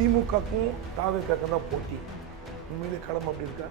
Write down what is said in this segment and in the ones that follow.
திமுகக்கும் தாவேக்காக்கும் தான் போட்டி. உண்மையிலே களம் அப்படி இருக்கா?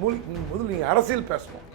முதல் நீங்கள் அரசியல் பேசணும்.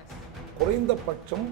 குறைந்தபட்சம்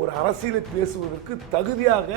ஒரு அரசியலை பேசுவதற்கு தகுதியாக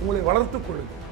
உங்களை வளர்த்துக் கொள்ளுங்கள்.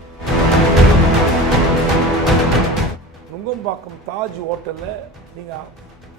நுங்கம்பாக்கம் தாஜ் ஹோட்டலில் நீங்கள்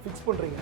ஃபிக்ஸ் பண்ணுறீங்க,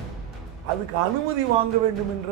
அதுக்கு அனுமதி வாங்க வேண்டும் என்ற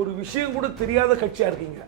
ஒரு விஷயம் கூட தெரியாத கட்சியாக இருக்கீங்க.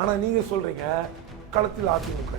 ஆனால் நீங்கள் சொல்கிறீங்க களத்தில் அதிமுக.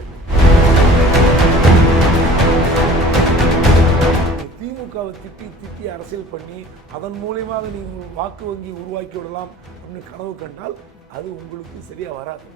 திமுகவை திட்டி அரசியல் பண்ணி அதன் மூலியமாக நீங்கள் வாக்கு வங்கி உருவாக்கி விடலாம் அப்படின்னு கனவு கண்டால் அது உங்களுக்கு சரியாக வராது.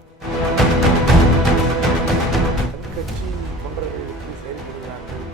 கட்சி தொண்டர்களுக்கு செயல்படுகிறார்கள்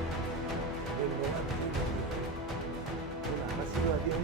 அரசியல்வாதியாக.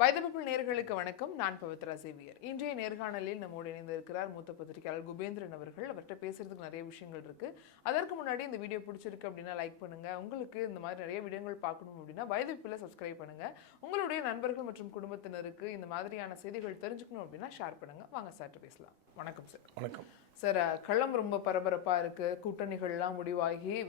வைதமிப்புள் நேயர்களுக்கு வணக்கம். நான் பவித்ரா சேவியர். இன்றைய நேர்காணலில் நம்மோடு இணைந்திருக்கிறார் மூத்த பத்திரிகையாளர் குபேந்திரன் அவர்கள். அவர்கிட்ட பேசுறதுக்கு நிறைய விஷயங்கள் இருக்கு. அதற்கு முன்னாடி இந்த வீடியோ பிடிச்சிருக்கு அப்படின்னா லைக் பண்ணுங்க. உங்களுக்கு இந்த மாதிரி நிறைய வீடியோகள் பார்க்கணும் அப்படின்னா வைதமிப்புல சப்ஸ்கிரைப் பண்ணுங்க. உங்களுடைய நண்பர்கள் மற்றும் குடும்பத்தினருக்கு இந்த மாதிரியான செய்திகள் தெரிஞ்சுக்கணும் அப்படின்னா ஷேர் பண்ணுங்க. வாங்க சார்ட்ட பேசலாம். வணக்கம் சார். வணக்கம் சார். களம் ரொம்ப பரபரப்பா இருக்கு. கூட்டணிகள்லாம் முடிவாகி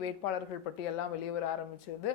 வேட்பாளர்கள் பட்டியெல்லாம் வெளியே வர ஆரம்பிச்சது.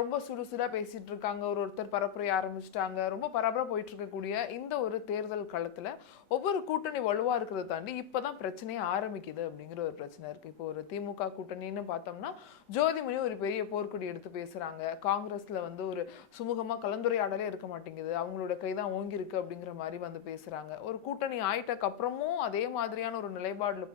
ரொம்ப சுடுசுடா பேசிட்டு இருக்காங்க. ஒருத்தர் பரப்புரை ஆரம்பிச்சிட்டாங்க. ரொம்ப பரபரப்பா போயிட்டு இருக்கக்கூடிய இந்த ஒரு தேர்தல் களத்துல ஒவ்வொரு கூட்டணி வலுவா இருக்கிறத தாண்டி இப்பதான் பிரச்சனையே ஆரம்பிக்குது அப்படிங்கிற ஒரு பிரச்சனை இருக்கு. இப்போ ஒரு திமுக கூட்டணின்னு பார்த்தோம்னா ஜோதிமணி ஒரு பெரிய போர்க்கொடி எடுத்து பேசுறாங்க. காங்கிரஸ்ல வந்து ஒரு சுமூகமா கலந்துரையாடலே இருக்க மாட்டேங்குது, அவங்களோட கைதான் ஓங்கி இருக்கு அப்படிங்கிற மாதிரி வந்து பேசுறாங்க. ஒரு கூட்டணி ஆயிட்டக்கு அப்புறமும் அதே மாதிரியான ஒரு நிலைப்பாடுல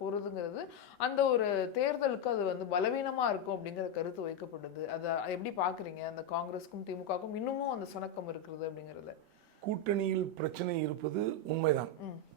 போறதுங்கிறது அந்த ஒரு தேர்தலுக்கு அது வந்து பலவீனமா இருக்கும் அப்படிங்கிற கருத்து வைக்கப்படுது. அதை எப்படி பாக்குறீங்க? அந்த காங்கிரஸுக்கும் திமுகவுக்கும் இன்னமும் அந்த சுணக்கம் இருக்கிறது அப்படிங்கிறது. கூட்டணியில் பிரச்சனை இருப்பது உண்மைதான்,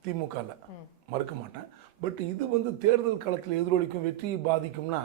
திமுகவில் மறுக்க மாட்டேன். பட் இது வந்து தேர்தல் களத்தில் எதிரொலிக்கும், வெற்றியை பாதிக்கும்னா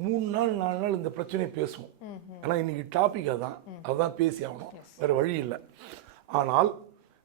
3 நாள் 4 நாள் இந்த பிரச்சனையை பேசுவோம். ஆனால் இன்னைக்கு டாபிக் அதுதான் பேசி ஆகணும், வேற வழி இல்லை. ஆனால்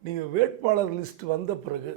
நீங்கள் வேட்பாளர் லிஸ்ட் வந்த பிறகு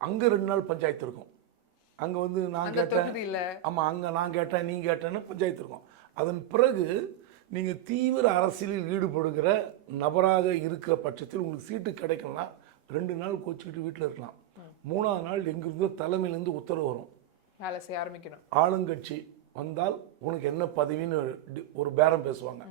அங்கே 2 நாள் பஞ்சாயத்து இருக்கும். அங்கே வந்து நான் கேட்டேன், ஆமாம் அங்கே நான் கேட்டேன் நீ கேட்டேன்னு பஞ்சாயத்து இருக்கும். அதன் பிறகு நீங்கள் தீவிர அரசியலில் ஈடுபடுகிற நபராக இருக்கிற பட்சத்தில் உங்களுக்கு சீட்டு கிடைக்கலன்னா 2 நாள் கோச்சிக்கிட்டு வீட்டில் இருக்கலாம். 3ஆவது நாள் எங்கிருந்தோ தலைமையிலேருந்து உத்தரவு வரும், வேலை செய்ய ஆரம்பிக்கணும். ஆளுங்கட்சி வந்தால் உனக்கு என்ன பதவின்னு ஒரு பேரம் பேசுவாங்க.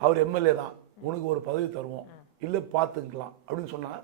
அவர் எம்எல்ஏ தான், உனக்கு ஒரு பதவி தருவோம், இல்லை பார்த்துக்கலாம் அப்படின்னு சொன்னால்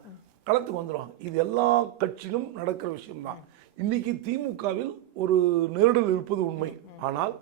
களத்துக்கு வந்துடுவாங்க. இது எல்லா கட்சியிலும் நடக்கிற விஷயம்தான். இன்னைக்கு திமுகவில் ஒரு நெருடல் இருப்பது உண்மை. ஆனால்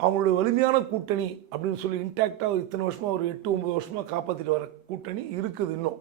அவங்களுடைய வலிமையான கூட்டணி அப்படின்னு சொல்லி இன்டாக்டாக இத்தனை வருஷமாக ஒரு 8-9 வருஷமாக காப்பாற்றிட்டு வர கூட்டணி இருக்குது. இன்னும்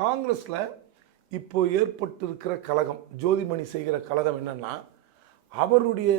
காங்கிரஸில் இப்போ ஏற்பட்டிருக்கிற கலகம், ஜோதிமணி செய்கிற கலகம் என்னன்னா, அவருடைய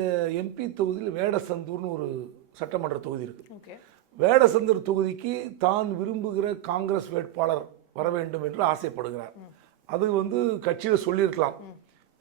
எம்பி தொகுதியில் வேடசந்தூர்னு ஒரு சட்டமன்ற தொகுதி இருக்குது. வேடசந்தூர் தொகுதிக்கு தான் விரும்புகிற காங்கிரஸ் வேட்பாளர் வர வேண்டும் என்று ஆசைப்படுகிறார். அது வந்து கட்சியில் சொல்லியிருக்கலாம்,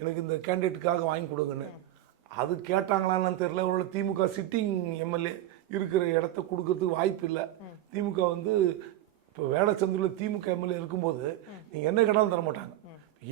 எனக்கு இந்த கேண்டிடேட்டுக்காக வாங்கி கொடுங்கன்னு. அது கேட்டாங்களான்னு தெரியல. அவரோட திமுக சிட்டிங் எம்எல்ஏ இருக்கிற இடத்த கொடுக்கறதுக்கு வாய்ப்பு இல்லை. திமுக வந்து இப்போ வேடச்சந்தூரில் திமுக எம்எல்ஏ இருக்கும்போது நீங்கள் என்ன கேட்டாலும் தர மாட்டாங்க.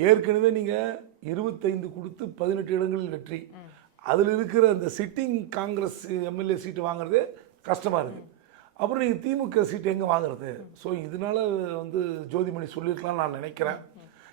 ஏற்கனவே நீங்கள் 25 கொடுத்து 18 இடங்களில் வெற்றி. அதில் இருக்கிற அந்த சிட்டிங் காங்கிரஸ் எம்எல்ஏ சீட்டு வாங்குறதே கஷ்டமாக இருக்குது. அப்புறம் நீங்கள் திமுக சீட்டு எங்கே வாங்குறது? ஸோ இதனால வந்து ஜோதிமணி சொல்லியிருக்கலாம் நான் நினைக்கிறேன்.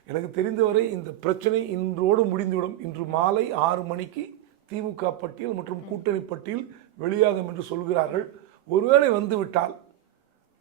எனக்கு தெரிந்தவரை இந்த பிரச்சனை இன்றோடு முடிந்துவிடும். இன்று மாலை 6 மணிக்கு திமுக பட்டியல் மற்றும் கூட்டணி பட்டியல் வெளியாகும் என்று சொல்கிறார்கள். ஒருவேளை வந்து விட்டால்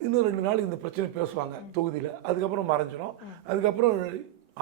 இன்னும் 2 நாள் இந்த பிரச்சனை பேசுவாங்க தொகுதியில், அதுக்கப்புறம் மறைஞ்சிடும். அதுக்கப்புறம்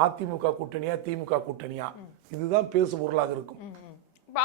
அதிமுக கூட்டணியா திமுக கூட்டணியா இதுதான் பேசு பொருளாக இருக்கும்.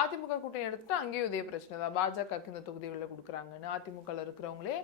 அதிமுக கூட்டணி எடுத்துட்டு அங்கேயும் இதே பிரச்சனை தான். பாஜகவுக்கு இந்த தொகுதிகளில் கொடுக்குறாங்கன்னு அதிமுக இருக்கிறவங்களே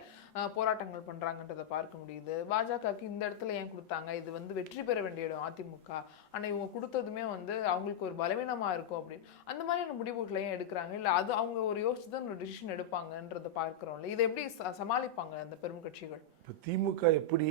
போராட்டங்கள் பண்றாங்கன்றதை பார்க்க முடியுது. பாஜகவுக்கு இந்த இடத்துல ஏன் கொடுத்தாங்க? இது வந்து வெற்றி பெற வேண்டிய இடம் அதிமுக, ஆனா இவங்க கொடுத்ததுமே வந்து அவங்களுக்கு ஒரு பலவீனமா இருக்கும் அப்படின்னு அந்த மாதிரியான முடிவுகளை ஏன் எடுக்கிறாங்க? இல்லை அது அவங்க ஒரு யோசிச்சு தான் ஒரு டிசிஷன் எடுப்பாங்கன்றதை பார்க்கிறோம்ல. இதை எப்படி சமாளிப்பாங்க அந்த பெரும் கட்சிகள்? இப்போ திமுக எப்படி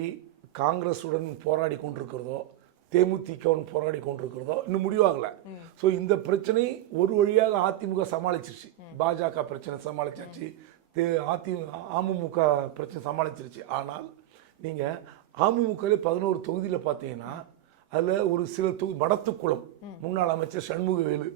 காங்கிரஸுடன் போராடி கொண்டிருக்கிறதோ, தேமுதிகவுடன் போராடி கொண்டிருக்கிறதோ இன்னும் முடிவாகல. ஸோ இந்த பிரச்சனை ஒரு வழியாக அதிமுக சமாளிச்சிருச்சு. பாஜக பிரச்சனை சமாளிச்சாச்சு, அமமுக பிரச்சனை சமாளிச்சிருச்சு. ஆனால் நீங்கள் அமமுகவில் 11 தொகுதியில் பார்த்தீங்கன்னா அதில் ஒரு சில மடத்துக்குளம் முன்னாள் அமைச்சர் சண்முகவேலு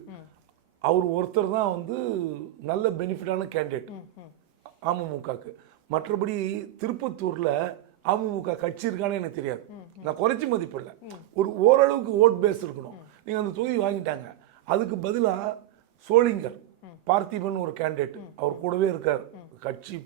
அவர் ஒருத்தர் தான் வந்து நல்ல பெனிஃபிட்டான கேண்டிடேட் அமமுகக்கு. மற்றபடி திருப்பத்தூரில் அமமுக கட்சி இருக்கானே எனக்கு தெரியாது. நான் குறைச்சி மதிப்பில்லை, ஒரு ஓரளவுக்கு ஓட் பேஸ் இருக்கணும். நீங்கள் அந்த தொகுதி வாங்கிட்டாங்க, அதுக்கு பதிலாக சோளிங்கர் பார்த்திபன் ஒரு கேண்டிடேட் அவர் கூடவே இருக்கார். கட்சி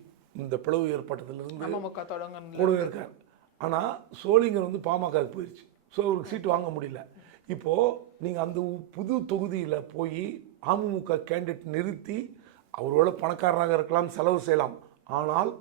இந்த பிளவு ஏற்பட்டதுலேருந்து கூடவே இருக்கார். ஆனால் சோளிங்கர் வந்து பாமகவுக்கு போயிடுச்சு. ஸோ அவருக்கு சீட்டு வாங்க முடியல. இப்போது நீங்கள் அந்த புது தொகுதியில் போய் அமமுக கேண்டிடேட் நிறுத்தி அவரோட பணக்காரராக இருக்கலாம், செலவு செய்யலாம், ஆனால்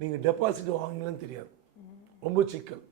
நீங்கள் டெபாசிட் வாங்கலன்னு தெரியாது, ரொம்ப சிக்கல்.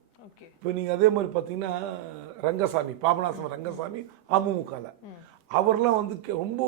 இப்போ நீங்கள் அதே மாதிரி பார்த்தீங்கன்னா ரங்கசாமி, பாபநாசம் ரங்கசாமி அமமுகவில் அவர்லாம் வந்து ரொம்ப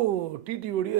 டிடியோடைய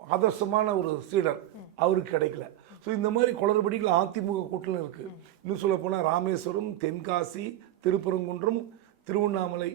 ஆதர்சமான ஒரு சீடர், அவருக்கு கிடைக்கல. ஸோ இந்த மாதிரி குளறுபடிகள் அதிமுக கூட்டணியில் இருக்குது. இன்னும் சொல்ல போனால் ராமேஸ்வரம், தென்காசி, திருப்பரங்குன்றம், திருவண்ணாமலை,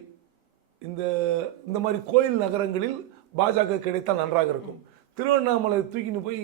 இந்த மாதிரி கோயில் நகரங்களில் பாஜக கிடைத்தால் நன்றாக இருக்கும். திருவண்ணாமலை தூக்கின்னு போய்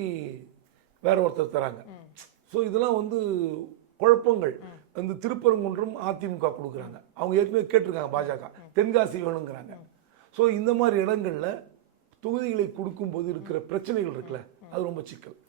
வேற ஒருத்தர் தராங்க. ஸோ இதெல்லாம் வந்து குழப்பங்கள். அந்த திருப்பரங்குன்றம் அதிமுக கொடுக்குறாங்க, அவங்க ஏற்கனவே கேட்டிருக்காங்க பாஜக, தென்காசி வேணுங்கிறாங்க. ஸோ இந்த மாதிரி இடங்களில் தொகுதிகளை கொடுக்கும்போது இருக்கிற பிரச்சனைகள் இருக்குல்ல, அது ரொம்ப சிக்கல்.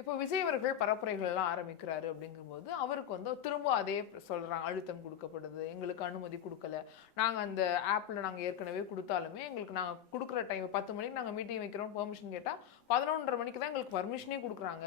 இப்போ விஜய் அவர்கள் பரப்புரைகள் எல்லாம் ஆரம்பிக்கிறாரு அப்படிங்கும்போது அவருக்கு வந்து திரும்ப அதே சொல்றாங்க, அழுத்தம் கொடுக்கப்படுது, எங்களுக்கு அனுமதி கொடுக்கல, நாங்கள் அந்த ஆப்பில் நாங்கள் ஏற்கனவே கொடுத்தாலுமே எங்களுக்கு நாங்கள் கொடுக்குற டைம் 10 மணிக்கு நாங்கள் மீட்டிங் வைக்கிறோம் பெர்மிஷன் கேட்டால் 11:30 மணிக்கு தான் எங்களுக்கு பர்மிஷனே கொடுக்குறாங்க,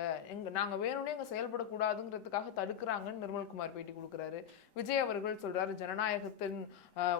நாங்கள் வேணும்னே எங்கள் செயல்படக்கூடாதுங்கிறதுக்காக தடுக்கிறாங்கன்னு நிர்மல்குமார் பேட்டி கொடுக்குறாரு. விஜய் அவர்கள் சொல்றாரு, ஜனநாயகத்தின்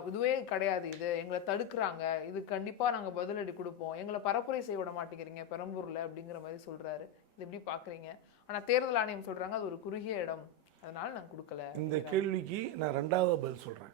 இதுவே கிடையாது, இது எங்களை தடுக்கிறாங்க, இது கண்டிப்பாக நாங்கள் பதிலடி கொடுப்போம், எங்களை பரப்புரை செய்ய விட மாட்டேங்கிறீங்க பெரம்பூரில் அப்படிங்கிற மாதிரி சொல்றாரு. இது எப்படி பார்க்குறீங்க? ஆனால் தேர்தல் ஆணையம் சொல்றாங்க அது ஒரு குறுகிய இடம், அதனால நான் கொடுக்கல. இந்த கேள்விக்கு நான் 2வது பதில் சொல்கிறேன்.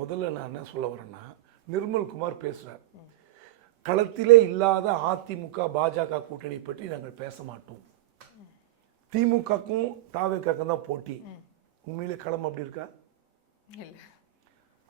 முதல்ல நான் என்ன சொல்ல வரேன்னா, நிர்மல்குமார் பேசுகிறார், களத்திலே இல்லாத அதிமுக பாஜக கூட்டணி பற்றி நாங்கள் பேச மாட்டோம், திமுகக்கும் தாவேக்காக்கும் தான் போட்டி. உண்மையிலே களம் அப்படி இருக்கா? இல்லை.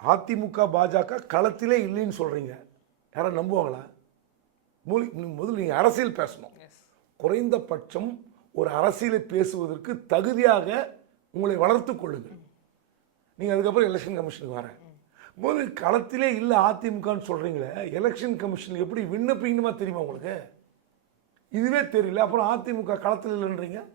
அதிமுக பாஜக களத்திலே இல்லைன்னு சொல்கிறீங்க, யாரும் நம்புவாங்களா? முதல்ல நீங்கள் அரசியல் பேசணும். குறைந்தபட்சம் ஒரு அரசியலை பேசுவதற்கு தகுதியாக உங்களை வளர்த்து கொள்ளுங்கள். நீங்கள் அதுக்கப்புறம் எலெக்ஷன் கமிஷனுக்கு வரேன். முதல்ல களத்திலே இல்லை அதிமுகன்னு சொல்கிறீங்களே, எலெக்ஷன் கமிஷன் எப்படி விண்ணப்பிக்கணுமா தெரியுமா உங்களுக்கு? இதுவே தெரியல, அப்புறம் அதிமுக களத்தில் இல்லைன்றீங்க,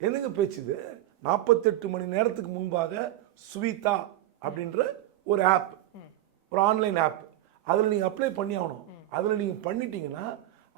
என்னங்க பேச்சு இது? 48 மணி நேரத்துக்கு முன்பாக ஸ்வீதா அப்படின்ற ஒரு ஆப், ஒரு ஆன்லைன் ஆப், அதில் நீங்கள் அப்ளை பண்ணி ஆகணும். அதில் நீங்கள் பண்ணிட்டீங்கன்னா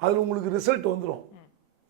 அதில் உங்களுக்கு ரிசல்ட் வந்துடும்.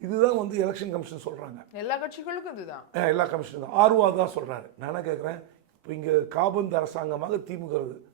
இதுதான் வந்து எலெக்ஷன் கமிஷன் சொல்கிறாங்க. எல்லா கட்சிகளுக்கும் இதுதான், எல்லா கமிஷனும் தான். ஆர்வா தான் சொல்கிறாரு. நான் என்ன கேட்குறேன், இப்போ இங்கே காபந்து அரசாங்கமாக திமுக,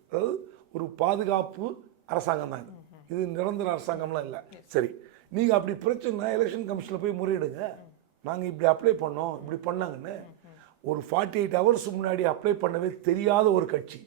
அதாவது ஒரு பாதுகாப்பு அரசாங்கம் தான் இது நிரந்தர அரசாங்கம்லாம் இல்லை. சரி, நீங்கள் அப்படி பிரச்சனை எலெக்ஷன் கமிஷனில் போய் முறையிடுங்க, நாங்கள் இப்படி அப்ளை பண்ணோம், இப்படி பண்ணாங்கன்னு. ஒரு 48 ஹவர்ஸ் முன்னாடி அப்ளை பண்ணவே தெரியாத ஒரு கட்சி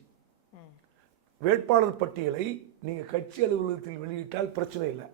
வேட்பாளர் பட்டியலை நீங்கள் கட்சி அலுவலகத்தில் வெளியிட்டால் பிரச்சனை இல்லை.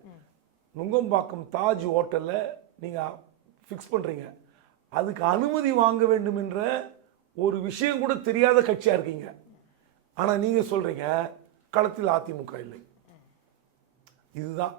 நுங்கம்பாக்கம் தாஜ் ஹோட்டலில் நீங்கள் ஃபிக்ஸ் பண்ணுறீங்க, அதுக்கு அனுமதி வாங்க வேண்டும் என்ற ஒரு விஷயம் கூட தெரியாத கட்சியாக இருக்கீங்க. ஆனால் நீங்கள் சொல்கிறீங்க களத்தில் அதிமுக இல்லை. இதுதான்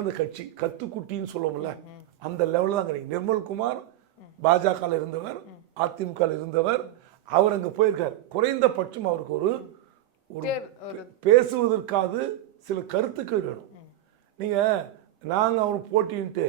இந்த கட்சி கத்துக்குட்டின்னு சொல்லுவோம்ல, அந்த லெவலில் தான் கிடைக்கும். நிர்மல்குமார் பாஜகவில் இருந்தவர், அதிமுகவில் இருந்தவர், அவர் அங்கே போயிருக்கார். குறைந்தபட்சம் அவருக்கு ஒரு பேசுவதற்காவது சில கருத்துக்கள் வேணும். நீங்கள் நாங்கள் அவருக்கு போட்டின்ட்டு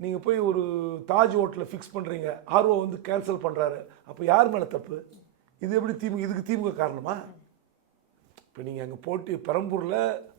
நீங்கள் போய் ஒரு தாஜ் ஹோட்டலில் ஃபிக்ஸ் பண்ணுறீங்க, ஆர்வோ வந்து கேன்சல் பண்ணுறாரு, அப்போ யார் மேலே தப்பு? இது எப்படி இதுக்கு திமுக காரணமா? இப்போ நீங்கள் அங்கே போட்டி பெரம்பூரில்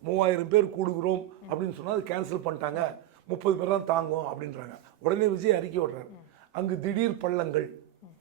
3000 பேர் கூடுகிறோம் அப்படின்னு சொன்னால் அது கேன்சல் பண்ணிட்டாங்க, 30 பேர் தான் தாங்கும் அப்படின்றாங்க. உடனே விஜய் அறிக்கை விடுறாரு, அங்கு திடீர் பள்ளங்கள்,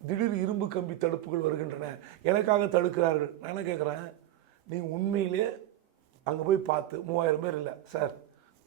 திடீர் இரும்பு கம்பி தடுப்புகள் வருகின்றன, எனக்காக தடுக்கிறார்கள். நான் என்ன கேட்குறேன், நீங்கள் உண்மையிலே அங்கே போய் பார்த்து 3000 பேர் இல்லை சார்,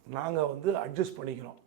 நாங்கள் வந்து அட்ஜஸ்ட் பண்ணிக்கிறோம்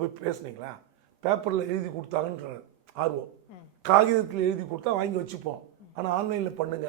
போய் பேசுனீங்களா? பேப்பரில் எழுதி கொடுத்தாங்கன்றார் ஆர்வம், காகிதத்தில் எழுதி கொடுத்தா வாங்கி வச்சுப்போம், ஆனால் ஆன்லைனில் பண்ணுங்க.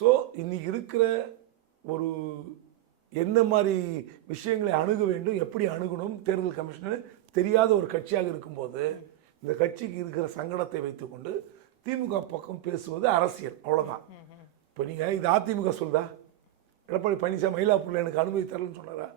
ஸோ இன்னைக்கு இருக்கிற ஒரு என்ன மாதிரி விஷயங்களை அணுக வேண்டும், எப்படி அணுகணும், தேர்தல் கமிஷனர் தெரியாத ஒரு கட்சியாக இருக்கும்போது இந்த கட்சிக்கு இருக்கிற சங்கடத்தை வைத்துக்கொண்டு திமுக பக்கம் பேசுவது அரசியல், அவ்வளோதான். இப்போ நீங்கள் இது அதிமுக சொல்லுதா? எடப்பாடி பழனிசாமி மயிலாப்பூரில் எனக்கு அனுமதி தரலன்னு சொன்னாரா?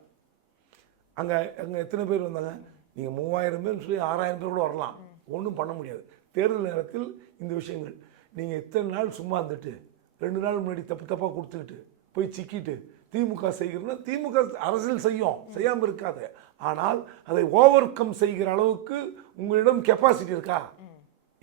அங்கே எத்தனை பேர் வந்தாங்க? நீங்கள் 3000 பேர்னு சொல்லி 6000 பேர் கூட வரலாம், ஒன்றும் பண்ண முடியாது. தேர்தல் நேரத்தில் இந்த விஷயங்கள் நீங்கள் எத்தனை நாள் சும்மா இருந்துட்டு 2 நாள் முன்னாடி தப்பாக கொடுத்துக்கிட்டு போய் சிக்கிட்டு திமுக செய்கிறதுனா திமுக அரசியல் செய்யாமல் இருக்காது. ஆனால் அதை ஓவர் கம் செய்கிற அளவுக்கு உங்களிடம் கெப்பாசிட்டி இருக்கா?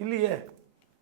இல்லையே.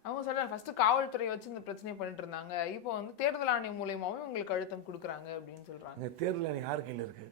அவங்க சொல்றாங்க ஃபர்ஸ்ட் காவல்துறை வச்சு இந்த பிரச்சனையை பண்ணிட்டு இருந்தாங்க, இப்போ வந்து தேர்தல் ஆணையம் மூலியமாவும் உங்களுக்கு அழுத்தம் கொடுக்குறாங்க அப்படின்னு சொல்றாங்க. அங்கே தேர்தல் ஆணையம் யார் கையில் இருக்கு?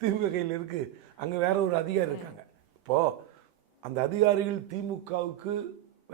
திமுக கையில் இருக்கு. அங்கே வேற ஒரு அதிகாரி இருக்காங்க. இப்போ அந்த அதிகாரிகள் திமுகவுக்கு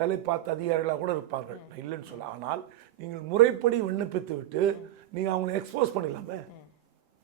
வேலை பார்த்த அதிகாரிகளாக கூட இருப்பார்கள், நான் இல்லைன்னு சொல்ல. ஆனால் நீங்கள் முறைப்படி விண்ணப்பித்து விட்டு நீங்கள் அவங்களை எக்ஸ்போஸ் பண்ணிடலாமே.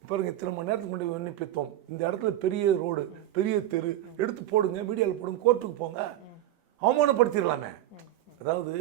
பாருங்க, இத்தனை மணி நேரத்துக்கு முன்னாடி விண்ணப்பித்தோம், இந்த இடத்துல பெரிய ரோடு பெரிய தெரு எடுத்து போடுங்க, மீடியாவில் போடுங்க, கோர்ட்டுக்கு போங்க, அவமானப்படுத்திடலாமே. அதாவது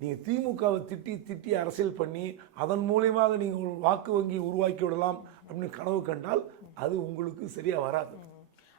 நீங்கள் திமுகவை திட்டி திட்டி அரசியல் பண்ணி அதன் மூலியமாக நீங்கள் ஒரு வாக்கு வங்கி உருவாக்கி விடலாம் அப்படின்னு கனவு கண்டால் அது உங்களுக்கு சரியாக வராது.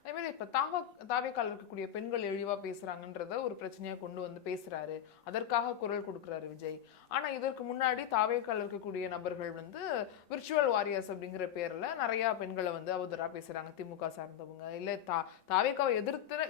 அதே மாதிரி இப்போ தாவேக்கால் இருக்கக்கூடிய பெண்கள் இழிவா பேசுறாங்கன்றத ஒரு பிரச்சனையா கொண்டு வந்து பேசுறாரு, அதற்காக குரல் கொடுக்குறாரு விஜய். ஆனா இதற்கு முன்னாடி தாவேக்கால் இருக்கக்கூடிய நபர்கள் வந்து விர்ச்சுவல் வாரியர்ஸ் அப்படிங்கிற பேர்ல நிறைய பெண்களை வந்து அவதூறா பேசுறாங்க, திமுக சார்ந்தவங்க. இல்ல தாவேக்காவை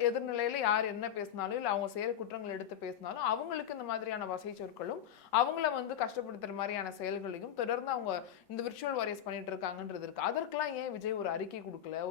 எதிர்நிலையில யார் என்ன பேசினாலும் இல்ல அவங்க செய்யற குற்றங்கள் எடுத்து பேசினாலும் அவங்களுக்கு இந்த மாதிரியான வசை சொற்களும் அவங்கள வந்து கஷ்டப்படுத்துற மாதிரியான செயல்களையும் தொடர்ந்து அவங்க இந்த விர்ச்சுவல் வாரியர்ஸ் பண்ணிட்டு இருக்காங்கன்றது இருக்கு. அதற்கெல்லாம் ஏன் விஜய் ஒரு அறிக்கை கொடுக்கல,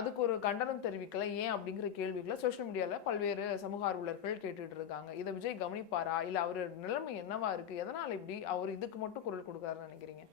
அதுக்கு ஒரு கண்டனம் தெரிவிக்கல ஏன் அப்படிங்கிற கேள்விகளை சோஷியல் மீடியால பல்வேறு சமூக ஆர்வலர்கள் கேட்டுட்டு இருக்காங்க. இதை விஜய் கவனிப்பாரா, இல்ல அவரு நிலைமை என்னவா இருக்கு, எதனால இப்படி அவர் இதுக்கு மட்டும் குரல் கொடுக்காருன்னு நினைக்கிறீங்க?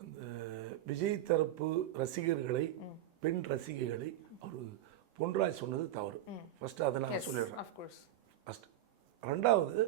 இந்த விஜய் தரப்பு ரசிகர்களை, பெண் ரசிகைகளை அவர் பொன்ராஜ் சொன்னது தவறு. ஃபர்ஸ்ட் அதை நான் சொல்லிடுறேன். ஃபர்ஸ்ட். ரெண்டாவது,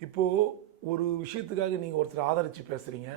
இப்போ ஒரு விஷயத்துக்காக நீங்க ஒருத்தர் ஆதரிச்சு பேசுறீங்க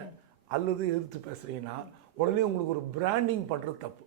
அல்லது எதிர்த்து பேசுறீங்கன்னா உடனே உங்களுக்கு ஒரு பிராண்டிங் பண்றது தப்பு.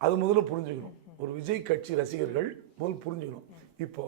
அது முதல்ல புரிஞ்சுக்கணும். ஒரு விஜய் கட்சி ரசிகர்கள் முதல்ல புரிஞ்சுக்கணும். இப்போ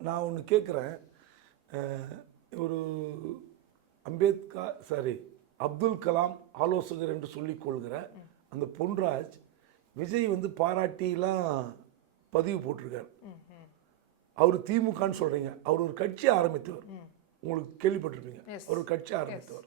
நான் ஒன்று கேட்குறேன், ஒரு அப்துல் கலாம் ஆலோசகர் என்று சொல்லிக் கொள்கிற அந்த பொன்ராஜ் விஜய் வந்து பாராட்டிலாம் பதிவு போட்டிருக்கார். அவர் திமுகன்னு சொல்றீங்க, அவர் ஒரு கட்சி ஆரம்பித்தவர், உங்களுக்கு கேள்விப்பட்டிருப்பீங்க, அவர் ஒரு கட்சி ஆரம்பித்தவர்.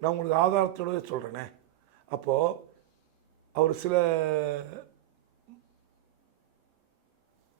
நான் உங்களுக்கு ஆதாரத்தோட சொல்றேனே. அப்போ அவர் சில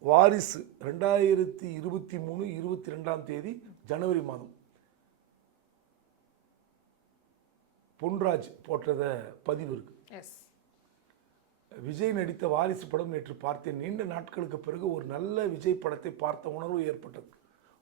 வாரிசு 2023 22 ஜனவரி மாதம் பொன்ராஜ் போட்டத பதிவு இருக்கு. விஜய் நடித்த வாரிசு படம் நேற்று பார்த்தேன். நீண்ட நாட்களுக்கு பிறகு ஒரு நல்ல விஜய் படத்தை பார்த்த உணர்வு ஏற்பட்டது.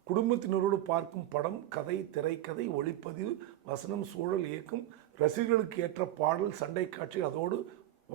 குடும்பத்தினரோடு பார்க்கும் படம், கதை, திரைக்கதை, ஒளிப்பதிவு, வசனம், சூழல், இயக்கம், ரசிகர்களுக்கு ஏற்ற பாடல், சண்டை காட்சி, அதோடு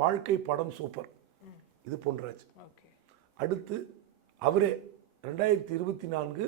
வாழ்க்கை படம் சூப்பர். இது பொன்ராஜ். அடுத்து அவரே 2024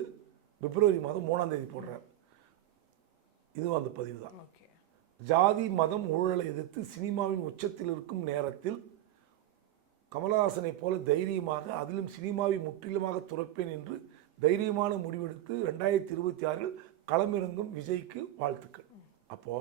பிப்ரவரி மாதம் 3 போடுறார். இதுவும் அந்த பதிவு தான். ஜாதி மதம் ஊழலை எதிர்த்து சினிமாவின் உச்சத்தில் இருக்கும் நேரத்தில் கமலஹாசனை போல தைரியமாக, அதிலும் சினிமாவை முற்றிலுமாக துறப்பேன் என்று தைரியமான முடிவெடுத்து 2026 களமிறங்கும் விஜய்க்கு வாழ்த்துக்கள். அப்போ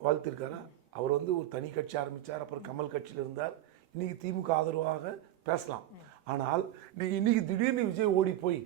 வாழ்த்திருக்காரா? அவர் வந்து ஒரு தனி கட்சி ஆரம்பித்தார், அப்புறம் கமல் கட்சியில் இருந்தார், இன்னைக்கு திமுக ஆதரவாக பேசலாம். ஆனால் நீங்கள் இன்னைக்கு திடீர்னு விஜய் ஓடி போய்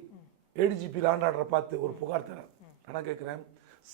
ஏடிஜிபி லாண்டாடுற பார்த்து ஒரு புகார் தரார். நான் கேட்குறேன்,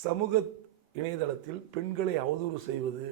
சமூக இணையதளத்தில் பெண்களை அவதூறு செய்வது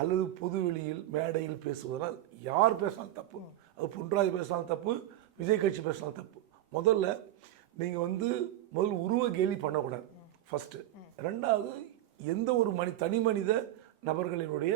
அல்லது பொதுவெளியில் மேடையில் பேசுவதனால் யார் பேசினாலும் தப்பு. அது பொன்ராஜ் பேசினாலும் தப்பு, விஜய் கட்சி பேசினாலும் தப்பு. முதல்ல நீங்கள் வந்து உருவ கேலி பண்ணக்கூடாது ஃபஸ்ட்டு. ரெண்டாவது, எந்த ஒரு தனி மனித நபர்களினுடைய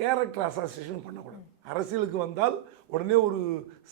கேரக்டர் அசோசியேஷன் பண்ணக்கூடாது. அரசியலுக்கு வந்தால் உடனே ஒரு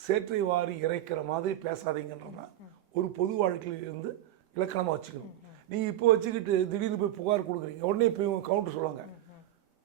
சேற்றை வாரி இறைக்கிற மாதிரி பேசாதீங்கன்றதான் ஒரு பொது வாழ்க்கையில் இருந்து இலக்கணமாக வச்சுக்கணும். நீங்கள் இப்போ வச்சுக்கிட்டு திடீர்னு போய் புகார் கொடுக்குறீங்க, உடனே போய் கவுண்டர் சொல்லுவாங்க,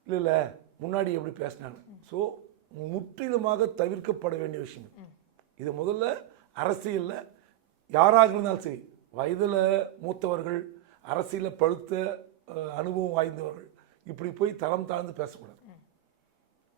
இல்லை முன்னாடி எப்படி பேசினாங்க. ஸோ முற்றிலுமாக தவிர்க்கப்பட வேண்டிய விஷயம் இது. முதல்ல அரசியலில் யாராக இருந்தாலும் சரி, வயதில் மூத்தவர்கள், அரசியலில் பழுத்த அனுபவம் வாய்ந்தவர்கள் இப்படி போய் தரம் தாழ்ந்து பேசக்கூடாது.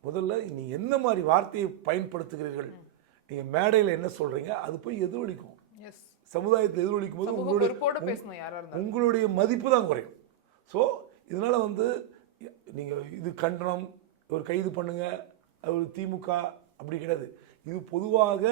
முதல்ல நீங்கள் என்ன மாதிரி வார்த்தையை பயன்படுத்துகிறீர்கள், நீங்கள் மேடையில் என்ன சொல்கிறீங்க, அது போய் எதிரொலிக்கும், சமுதாயத்தில் எதிரொலிக்கும் போது உங்களுடைய மதிப்பு தான் குறையும். ஸோ இதனால் வந்து நீங்கள் இது கண்டனம், ஒரு கைது பண்ணுங்க, அது ஒரு திமுக அப்படி கிடையாது. இது பொதுவாக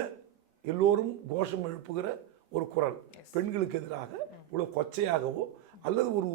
எல்லோரும் கோஷம் எழுப்புகிற ஒரு குரல். பெண்களுக்கு எதிராக இவ்வளோ கொச்சையாகவோ அல்லது ஒரு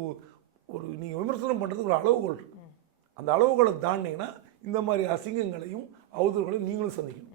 ஒரு நீங்கள் விமர்சனம் பண்ணுறதுக்கு ஒரு அளவுகோல் இருக்கு. அந்த அளவுகளை தாண்டிங்கன்னா இந்த மாதிரி அசிங்கங்களையும் அவதூறுகளையும் நீங்களும் சந்திக்கணும்.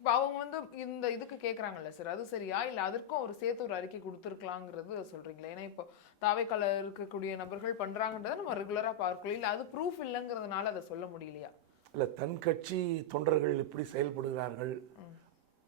இப்போ அவங்க வந்து இந்த இதுக்கு கேட்குறாங்கல்ல சார், அது சரியா இல்லை அதற்கும் ஒரு சேர்த்து ஒரு அறிக்கை கொடுத்துருக்கலாங்கிறது சொல்கிறீங்களா? ஏன்னா இப்போ தாவேக்கால இருக்கக்கூடிய நபர்கள் பண்ணுறாங்கன்றதை நம்ம ரெகுலராக பார்க்கலாம், இல்லை அது ப்ரூஃப் இல்லைங்கிறதுனால அதை சொல்ல முடியலையா? இல்லை, தன் கட்சி தொண்டர்கள் எப்படி செயல்படுகிறார்கள்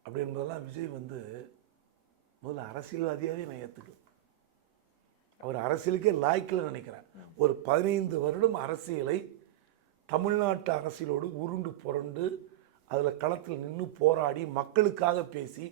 அப்படி என்பதெல்லாம் விஜய் வந்து முதல்ல அரசியல்வாதியாகவே நான் ஏற்றுக்கல. அவர் அரசியலுக்கே லாய்க்கில் நினைக்கிறேன். ஒரு 15 வருடம் அரசியலை தமிழ்நாட்டு அரசியலோடு உருண்டு புரண்டு அதில் களத்தில் நின்று போராடி மக்களுக்காக பேசி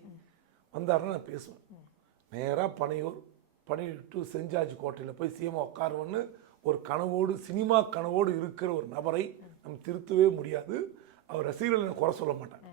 வந்தாருன்னா நான் பேசுவேன். நேராக பனையூர் டு சென்ட் ஜார்ஜ் கோட்டையில் போய் சிஎம் உட்காருவன்னு ஒரு கனவோடு, சினிமா கனவோடு இருக்கிற ஒரு நபரை நம்ம திருத்தவே முடியாது. அவர் ரசிகர்களை குறை சொல்ல மாட்டாங்க.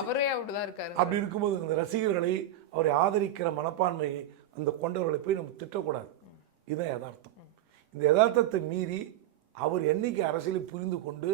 அவரே அப்படிதான் இருக்காரு. அப்படி இருக்கும்போது அந்த ரசிகர்களை அவரை ஆதரிக்கிற மனப்பான்மையை அந்த கொண்டவர்களை போய் நம்ம திட்டக்கூடாது. இதுதான் யதார்த்தம். இந்த யதார்த்தத்தை மீறி அவர் என்னைக்கு அரசியலை புரிந்து கொண்டு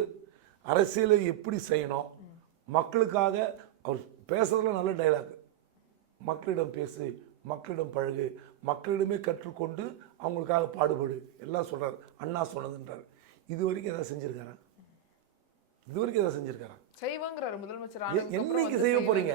அரசியலை எப்படி செய்யணும், மக்களுக்காக அவர் பேசுறதுல நல்ல டைலாக், மக்களிடம் பேசு, மக்களிடம் பழகு, மக்களிடமே கற்றுக்கொண்டு அவங்களுக்காக பாடுபடு எல்லாம் சொல்றாரு. அண்ணா சொன்னதுன்றார். இது வரைக்கும் எதாவது செஞ்சிருக்காரா? இது வரைக்கும் எதாவது செஞ்சிருக்காரா? செய்வாங்கிறாரு முதலமைச்சர். என்னைக்கு செய்ய போறீங்க?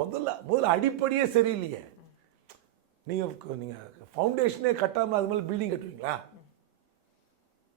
முதல்ல அடிப்படையே சரியில்லையே. நீங்க ஃபவுண்டேஷனே கட்டாம அது மேல பில்டிங் கட்டுவீங்களா?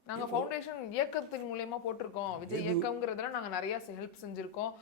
நாங்க ஃபவுண்டேஷன் இயக்கத்தின் மூலமா போட்டிருக்கோம். விஜய் இயக்கம்ங்கிறதுல நாங்க நிறைய ஹெல்ப் செஞ்சிருக்கோம்.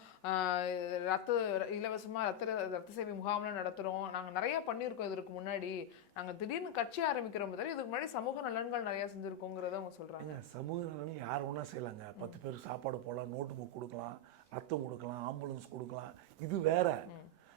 இலவசமா ரத்த சேவை முகாம்லாம் நடத்துறோம். நாங்க நிறைய பண்ணியிருக்கோம். இதற்கு முன்னாடி நாங்க திடீர்னு கட்சி ஆரம்பிக்கிறோம். இதுக்கு முன்னாடி சமூக நலன்கள் நிறைய செஞ்சிருக்கோங்கிறத அவங்க சொல்றாங்க. சமூக நலன்கள் யார் ஒன்றா செய்யலாங்க. 10 பேர் சாப்பாடு போடலாம், நோட்டு புக் கொடுக்கலாம், ரத்தம் கொடுக்கலாம், ஆம்புலன்ஸ் கொடுக்கலாம். இது வேற.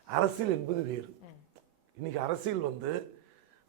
அரசியல் என்பது வேறு. இன்னைக்கு அரசியல்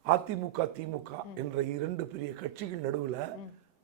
அதிமுக திமுக என்ற 2 பெரிய கட்சிகள் நடுவில்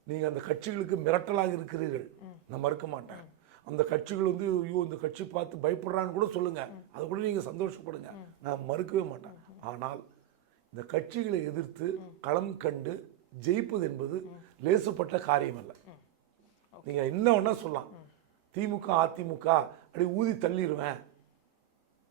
நீங்க அந்த கட்சிகளுக்கு மிரட்டலாக இருக்கிறீர்கள். நான் மறுக்க மாட்டேன். அந்த கட்சிகள் ஐயோ இந்த கட்சி பார்த்து பயப்படுறான்னு கூட சொல்லுங்க, அது கூட நீங்க சந்தோஷப்படுங்க, நான் மறுக்கவே மாட்டேன். ஆனால் இந்த கட்சிகளை எதிர்த்து களம் கண்டு ஜெயிப்பது என்பது லேசுப்பட்ட காரியம் அல்ல. நீங்க என்ன வேணா சொல்லலாம், திமுக அதிமுக அப்படி ஊதி தள்ளிடுவேன்,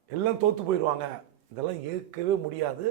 எல்லாம் தோத்து போயிடுவாங்க, இதெல்லாம் ஏற்கவே முடியாது.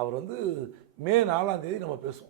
அவர் மே 4ஆம் தேதி நம்ம பேசுவோம்.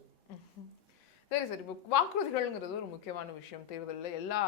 சரி சரி. இப்போ வாக்குறுதிகள்ங்கிறது ஒரு முக்கியமான விஷயம். தேர்தலில் எல்லா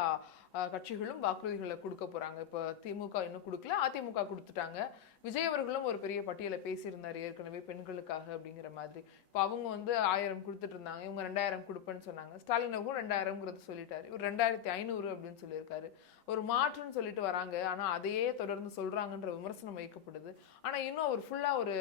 கட்சிகளும் வாக்குறுதிகளை கொடுக்க போறாங்க. இப்போ திமுக இன்னும் கொடுக்கல, அதிமுக கொடுத்துட்டாங்க. விஜய் அவர்களும் ஒரு பெரிய பட்டியலை பேசியிருந்தார் ஏற்கனவே பெண்களுக்காக அப்படிங்கிற மாதிரி. இப்போ அவங்க 1000 கொடுத்துட்டு இருந்தாங்க, இவங்க 2000 கொடுப்பேன்னு சொன்னாங்க. ஸ்டாலின் அவர்களும் 2000ங்கிறது சொல்லிட்டாரு. இவர் 2500 அப்படின்னு சொல்லியிருக்காரு. ஒரு மாற்றுன்னு சொல்லிட்டு வராங்க, ஆனா அதையே தொடர்ந்து சொல்றாங்கன்ற விமர்சனம் வைக்கப்படுது. ஆனா இன்னும் அவர் ஃபுல்லா ஒரு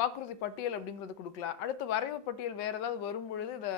வாக்குறுதி பட்டியல் அப்படிங்கிறது கொடுக்கல. அடுத்து வரைவு பட்டியல் வேற ஏதாவது வரும் பொழுது இதை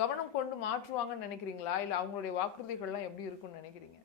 கவனம் கொண்டு மாற்றுவாங்கன்னு நினைக்கிறீங்களா? இல்ல அவங்களுடைய வாக்குறுதிகள்லாம் எப்படி இருக்கும்னு நினைக்கிறீங்க?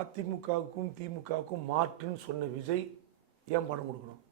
அதிமுகவுக்கும் திமுகவுக்கும் மாற்றுன்னு சொன்ன விஜய் ஏன் பணம் கொடுக்கணும்?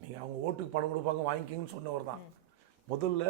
நீங்க அவங்க ஓட்டுக்கு பணம் கொடுப்பாங்க, வாங்கிக்கிங்கன்னு சொன்னவர் தான். முதல்ல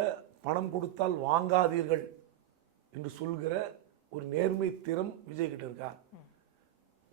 பணம் கொடுத்தால் வாங்காதீர்கள் என்று சொல்கிற ஒரு நேர்மை திறம் விஜய் கிட்ட இருக்கா?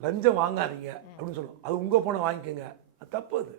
லஞ்சம் வாங்காதீங்க அப்படின்னு சொல்லணும், அது உங்க பணம் வாங்கிக்கோங்க, அது தப்பு. அது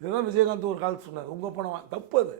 இதுதான் விஜயகாந்த் ஒரு காலத்து சொன்னார், உங்க பணம் தப்பு. அது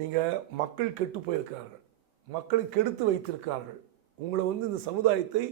நீங்க மக்கள் கெட்டு போயிருக்கிறார்கள், மக்களை கெடுத்து வைத்திருக்கிறார்கள். உங்களை இந்த சமுதாயத்தை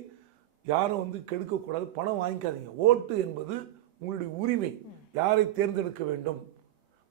யாரும் கெடுக்கக்கூடாது, பணம் வாங்கிக்காதீங்க. ஓட்டு என்பது உங்களுடைய உரிமை, யாரை தேர்ந்தெடுக்க வேண்டும்.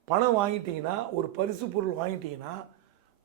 பணம் வாங்கிட்டீங்கன்னா, ஒரு பரிசு பொருள் வாங்கிட்டீங்கன்னா,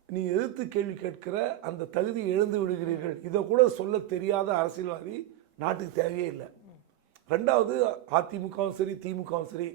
நீ எதிர்த்து கேள்வி கேட்கிற அந்த தகுதியை இழந்து விடுகிறீர்கள். இதை கூட சொல்ல தெரியாத அரசியல்வாதி நாட்டுக்கு தேவையே இல்லை. ரெண்டாவது, அதிமுகவும் சரி திமுகவும் சரி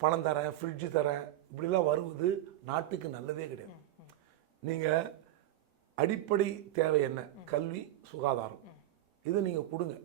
பணம் தரேன், ஃப்ரிட்ஜு தரேன், இப்படிலாம் வருவது நாட்டுக்கு நல்லதே கிடையாது. நீங்கள் அடிப்படை தேவை என்ன? கல்வி, சுகாதாரம், இதை நீங்கள் கொடுங்க,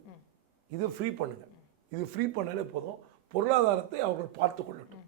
இதை ஃப்ரீ பண்ணுங்க. இது ஃப்ரீ பண்ணாலே போதும், பொருளாதாரத்தை அவர்கள் பார்த்து கொள்ளட்டும்.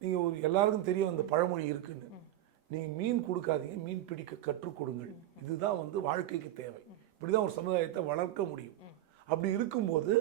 நீங்கள் எல்லாருக்கும் தெரியும் அந்த பழமொழி இருக்குன்னு, நீங்கள் மீன் கொடுக்காதீங்க, மீன் பிடிக்க கற்றுக் கொடுங்கள். இதுதான் வாழ்க்கைக்கு தேவை. இப்படிதான் ஒரு சமுதாயத்தை வளர்க்க முடியும். அப்படி இருக்கும்போது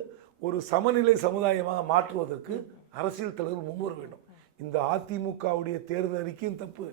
ஒரு சமநிலை சமுதாயமாக மாற்றுவதற்கு அரசியல் தலைவர் முன்வர வேண்டும். இந்த அதிமுகவுடைய தேர்தல் அறிக்கையும் தப்பு.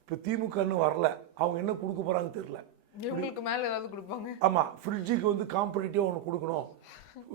இப்போ திமுக வரல, அவங்க என்ன கொடுக்க போறாங்க தெரியல. இவங்களுக்கு மேல ஏதாவது கொடுப்பாங்க. ஆமா, ஃப்ரிட்ஜுக்கு காம்படிட்டிவா ஒன்று கொடுக்கணும்.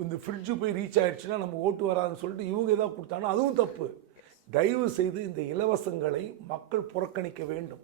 இந்த ஃப்ரிட்ஜு போய் ரீச் ஆயிடுச்சுன்னா நம்ம ஓட்டு வராதுன்னு சொல்லிட்டு இவங்க ஏதாவது கொடுத்தாங்கன்னா அதுவும் தப்பு. தயவு செய்து இந்த இலவசங்களை மக்கள் புறக்கணிக்க வேண்டும்.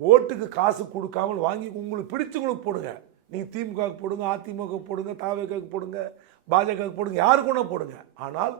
ஓட்டுக்கு காசு கொடுக்காமல் வாங்கி உங்களுக்கு பிடிச்சவங்களுக்கு போடுங்க. நீங்க திமுக போடுங்க, அதிமுக போடுங்க, தாவேக போடுங்க, பாஜக போடுங்க, யாருக்குன்னா போடுங்க. ஆனால்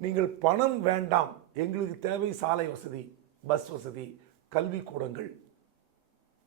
நீங்கள் பணம் வேண்டாம், எங்களுக்கு தேவை சாலை வசதி, பஸ் வசதி, கல்விக்கூடங்கள்,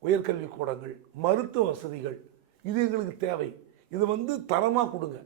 உயர்கல்விக்கூடங்கள், மருத்துவ வசதிகள், இது எங்களுக்கு தேவை. இது தரமாக கொடுங்க,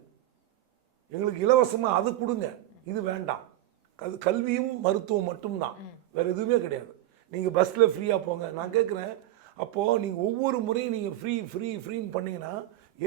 எங்களுக்கு இலவசமாக அது கொடுங்க. இது வேண்டாம். அது கல்வியும் மருத்துவம் மட்டும்தான், வேற எதுவுமே கிடையாது. நீங்கள் பஸ்ஸில் ஃப்ரீயாக போங்க. நான் கேட்குறேன், அப்போது நீங்கள் ஒவ்வொரு முறையும் நீங்கள் ஃப்ரீன்னு பண்ணீங்கன்னா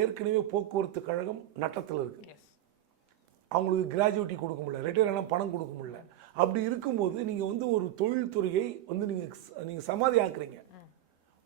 ஏற்கனவே போக்குவரத்து கழகம் நட்டத்தில் இருக்கு. அவங்களுக்கு கிராஜுவிட்டி கொடுக்க முடியல, ரிட்டையர் ஆனால் பணம் கொடுக்க முடியல. அப்படி இருக்கும்போது நீங்கள் வந்து ஒரு தொழில்துறையை வந்து நீங்கள் சமாதி ஆக்குறீங்க.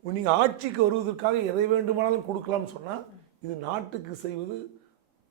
நீங்கள் ஆட்சிக்கு வருவதற்காக எதை வேண்டுமானாலும் கொடுக்கலாம்னு சொன்னால் இது நாட்டுக்கு செய்வது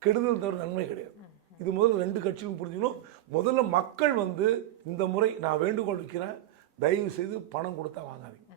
கெடுதல் தவிர நன்மை கிடையாது. இது முதல்ல 2 கட்சியும் புரிஞ்சுக்கணும். முதல்ல மக்கள் வந்து இந்த முறை நான் வேண்டுகோள் வைக்கிறேன், தயவு செய்து பணம் கொடுத்தா வாங்காதீங்க.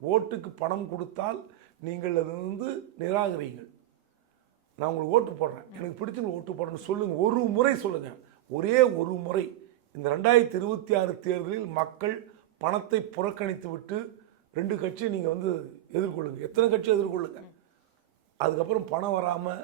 ஓட்டுக்கு பணம் கொடுத்தால் நீங்கள் அது வந்து நிராகரியுங்கள். நான் உங்களுக்கு ஓட்டு போடுறேன், எனக்கு பிடிச்சவங்க ஓட்டு போடுறேன்னு சொல்லுங்கள். ஒரு முறை சொல்லுங்கள், ஒரே ஒரு முறை. இந்த 2026 தேர்தலில் மக்கள் பணத்தை புறக்கணித்து விட்டு 2 கட்சியை நீங்கள் வந்து எதிர்கொள்ளுங்க. எத்தனை கட்சி எதிர்கொள்ளுங்க. அதுக்கப்புறம் பணம் வராமல்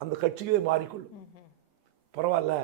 அந்த கட்சிகளே மாறிக்கொள்ளும். பரவாயில்ல,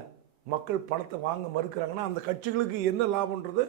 மக்கள் பணத்தை வாங்க மறுக்கிறாங்கன்னா அந்த கட்சிகளுக்கு என்ன லாபம்ன்றது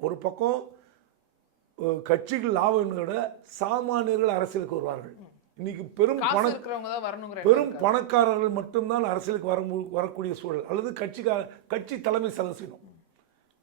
ஒரு பக்கம். கட்சிகள் லாபம் என்பதை விட சாமானியர்கள் அரசியலுக்கு வருவார்கள். இன்னைக்கு பெரும் பணக்காரர்கள் மட்டும்தான் அரசியலுக்கு வரக்கூடிய சூழல், அல்லது கட்சி தலைமை செலவு செய்யணும்.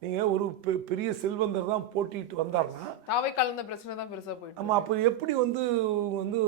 நீங்க ஒரு பெரிய செல்வந்தர் தான் போட்டிட்டு வந்தார்னா தாவை கலந்த பிரச்சனை தான் பெருசா போயிட்டு. ஆமா, அப்போ எப்படி வந்து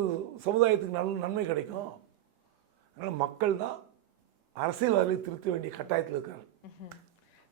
சமுதாயத்துக்கு நன்மை கிடைக்கும்? அதனால மக்கள் தான் அரசியல்வாதிகளை திருத்த வேண்டிய கட்டாயத்தில் இருக்காரு.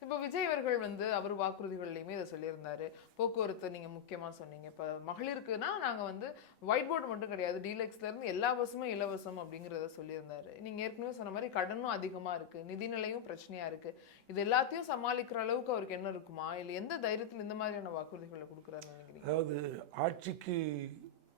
இப்போ விஜய் அவர்கள் வந்து அவர் வாக்குறுதிகள்லையுமே இதை சொல்லியிருந்தாரு. போக்குவரத்து நீங்க முக்கியமா சொன்னீங்க. இப்போ மகளிருக்குன்னா நாங்க வந்து ஒயிட் போர்டு மட்டும் கிடையாது, டீலக்ஸ்ல இருந்து எல்லா பஸ்ஸுமே இலவசம் அப்படிங்கிறத சொல்லியிருந்தாரு. நீங்க ஏற்கனவே சொன்ன மாதிரி கடனும் அதிகமா இருக்கு, நிதிநிலையும் பிரச்சனையா இருக்கு. இது எல்லாத்தையும் சமாளிக்கிற அளவுக்கு அவருக்கு என்ன இருக்குமா, இல்லை எந்த தைரியத்தில் இந்த மாதிரியான வாக்குறுதிகளை கொடுக்குறாருன்னு நினைக்கிறீங்க? அதாவது ஆட்சிக்கு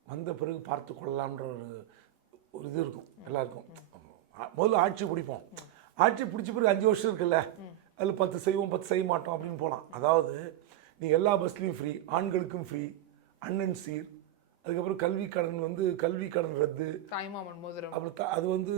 வந்த பிறகு பார்த்து கொள்ளலாம்ன்ற ஒரு இது இருக்கும் எல்லாருக்கும். முதல்ல ஆட்சி பிடிப்போம், ஆட்சி பிடிச்ச பிறகு 5 வருஷம் இருக்குல்ல, அதில் 10 செய்வோம் 10 செய்ய மாட்டோம் அப்படின்னு போகலாம். அதாவது நீங்கள் எல்லா பஸ்லேயும் ஃப்ரீ, ஆண்களுக்கும் ஃப்ரீ, அண்ணன் சீர், அதுக்கப்புறம் கல்வி கடன் ரத்து, அப்புறம் அது வந்து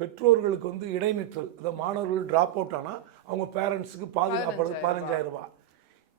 பெற்றோர்களுக்கு வந்து இடைநிற்றல், அதாவது மாணவர்கள் ட்ராப் அவுட் ஆனால் அவங்க பேரண்ட்ஸுக்கு பாதுகாப்பு 15,000 ரூபாய்.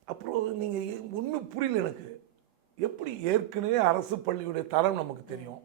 அப்புறம் நீங்கள் ஒன்றும் புரியல எனக்கு, எப்படி ஏற்கனவே அரசு பள்ளியுடைய தரம் நமக்கு தெரியும்,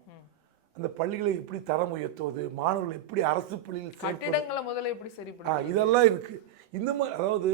அந்த பள்ளிகளை எப்படி தரம் உயர்த்துவது, மாணவர்கள் எப்படி அரசு பள்ளியில் கட்டிடங்களை முதல்ல எப்படி சரி இதெல்லாம் இருக்கு. இந்த மாதிரி அதாவது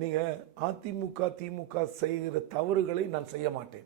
நீங்க அதிமுக திமுக செய்கிற தவறுகளை நான் செய்ய மாட்டேன்,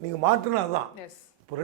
நீங்க மாற்றினாதான். இப்போ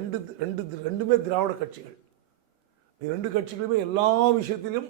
ரெண்டுமே திராவிட கட்சிகள். 2 கட்சிகளுமே எல்லா விஷயத்திலும்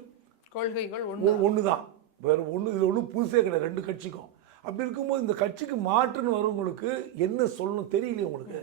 கொள்கைகள் ஒண்ணுதான், வேற இதுல ஒன்றும் புதுசே கிடையாது 2 கட்சிக்கும். அப்படி இருக்கும்போது இந்த கட்சிக்கு மாற்றுன்னு வரவங்களுக்கு என்ன சொல்லணும் தெரியலையே உங்களுக்கு.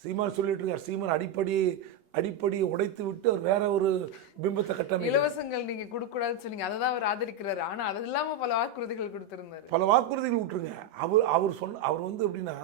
சீமான் சொல்லிட்டு இருக்கார், சீமான் அடிப்படையை உடைத்து விட்டு அவர் வேற ஒரு பிம்பத்தை கட்டமைக்க. இலவசங்கள் நீங்க கொடுக்கூடாதுன்னு சொன்னீங்க, அதை தான் அவர் ஆதரிக்கிறாரு. ஆனா அது இல்லாம பல வாக்குறுதிகள் கொடுத்திருந்தாரு. பல வாக்குறுதிகள் விட்டுருங்க. அவர் வந்து எப்படின்னா,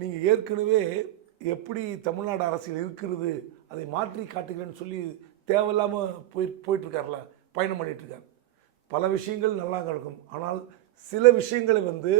நீங்க ஏற்கனவே எப்படி தமிழ்நாடு அரசியல் இருக்கிறது அதை மாற்றி காட்டுகிறேன்னு சொல்லி தேவையில்லாம போயிட்டு இருக்காருல, பயணம் பண்ணிட்டு இருக்காரு. பல விஷயங்கள் நல்லா நடக்கும், ஆனால் சில விஷயங்களை வந்து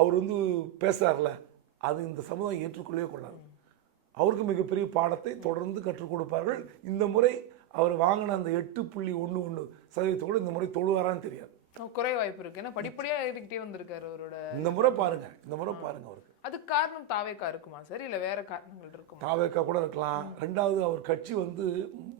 அவர் வந்து பேசுறாருல, அது இந்த சமுதாயம் ஏற்றுக்கொள்ளவே கொள்ளாது. அவருக்கு மிகப்பெரிய பாடத்தை தொடர்ந்து கற்றுக் கொடுப்பார்கள். இந்த முறை அவர் வாங்கின அந்த 8.11% கூட இந்த முறை தொழுவாரான்னு தெரியாது, குறை வாய்ப்பு இருக்கு. ஏன்னா படிப்படியா ஏறிக்கிட்டே வந்திருக்காரு அவரோட. இந்த முறை பாருங்க அவருக்கு. அதுக்கு காரணம் தாவேக்கா இருக்குமா சார், இல்ல வேற காரணங்கள் இருக்குமா? தாவேக்கா கூட இருக்கலாம். 2வது அவர் கட்சி வந்து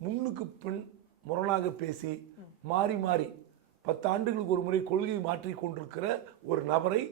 முன்னுக்கு பின் முரணாக பேசி மாறி 10 ஆண்டுகளுக்கு ஒரு முறை கொள்கையை மாற்றி கொண்டிருக்கிற ஒரு நபரை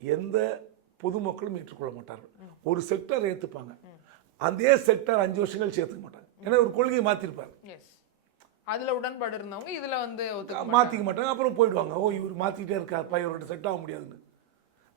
எந்த பொதுமக்களும் ஏற்றுக்கொள்ள மாட்டார்கள். ஒரு செக்டர் ஏற்றுப்பாங்க, அதே செக்டர் 5 வருஷங்கள் சேர்த்துக்க மாட்டாங்க. ஏன்னா ஒரு கொள்கையை மாற்றிருப்பார், அதுல உடன்பாடு இருந்தவங்க இதுல வந்து மாற்றிக்க மாட்டாங்க. அப்புறம் போயிடுவாங்க, இவர் மாற்றிக்கிட்டே இருக்கார், இவர்கிட்ட செட் ஆக முடியாதுன்னு.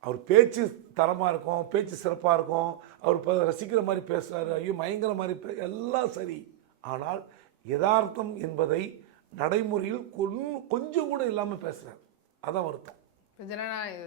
அவர் பேச்சு தரமாக இருக்கும், பேச்சு சிறப்பாக இருக்கும், அவர் ரசிக்கிற மாதிரி பேசுகிறாரு, ஐயோ பயங்கர மாதிரி எல்லாம் சரி. ஆனால் யதார்த்தம் என்பதை நடைமுறையில் கொஞ்சம் கூட இல்லாமல் பேசுகிறார், அதான் வருத்தம்.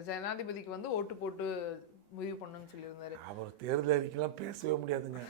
ஜனாதிபதிக்கு வந்து ஓட்டு போட்டு முடிவு பண்ணணும்னு சொல்லியிருந்தாரு. அவர் தேர்தல் அறிக்கைலாம் பேசவே முடியாதுங்க.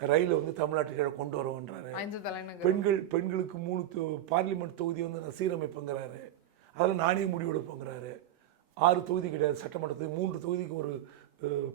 ரயிலை வந்து தமிழ்நாட்டுக்கு கொண்டு வருவோன்றாரு. பெண்களுக்கு 3 பார்லிமெண்ட் தொகுதி வந்து நான் சீரமைப்புங்கிறாரு, அதில் நானே முடிவெடுப்போங்கிறாரு. 6 தொகுதி கிடையாது சட்டமன்றத்துக்கு, 3 தொகுதிக்கு ஒரு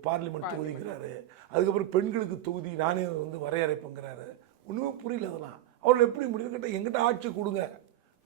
பார்லிமெண்ட் தொகுதிங்கிறாரு. அதுக்கப்புறம் பெண்களுக்கு தொகுதி நானே வந்து வரையறைப்புங்கிறாரு. ஒன்றுமே புரியல அதெல்லாம். அவர்கள் எப்படி முடிவு கேட்டால் எங்கிட்ட ஆட்சி கொடுங்க,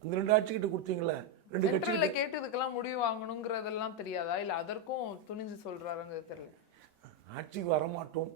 அந்த 2 ஆட்சி கிட்ட கொடுத்தீங்களே, 2 கட்சியில கேட்டு இதுக்கெல்லாம் முடிவு வாங்கணுங்கிறதெல்லாம் தெரியாதா, இல்லை அதற்கும் துணிஞ்சு சொல்றாருங்கிறது தெரியல. ஆட்சிக்கு வரமாட்டோம்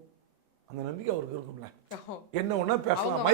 அந்த நம்பிக்கை அவருக்கு இருக்கும்ல. என்ன ஒன்னா பேசலாம்,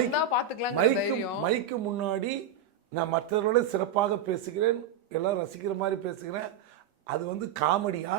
மைக்கு முன்னாடி நான் மற்றவர்களோட சிறப்பாக பேசுகிறேன், எல்லாரும் ரசிக்கிற மாதிரி பேசுகிறேன், அது வந்து காமெடியா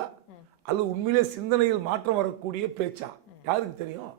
அல்லது உண்மையிலே சிந்தனையில் மாற்றம் வரக்கூடிய பேச்சா யாருக்கு தெரியும்?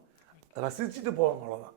ரசிச்சுட்டு போவாங்க, அவ்வளோதான்.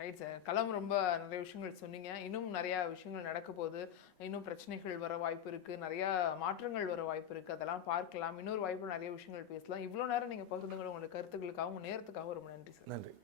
Right sir. களம் ரொம்ப நிறைய விஷயங்கள் சொன்னீங்க. இன்னும் நிறைய விஷயங்கள் நடக்க போகுது. இன்னும் பிரச்சனைகள் வர வாய்ப்பு இருக்கு. நிறைய மாற்றங்கள் வர வாய்ப்பு இருக்கு. அதெல்லாம் பார்க்கலாம். இன்னொரு வாய்ப்பு நிறைய விஷயங்கள் பேசலாம். இவ்வளோ நேரம் நீங்க பகிர்ந்துக்கிற உங்களோட கருத்துக்களுக்காகவும் உங்க நேரத்துக்காகவும் ரொம்ப நன்றி சார். நன்றி.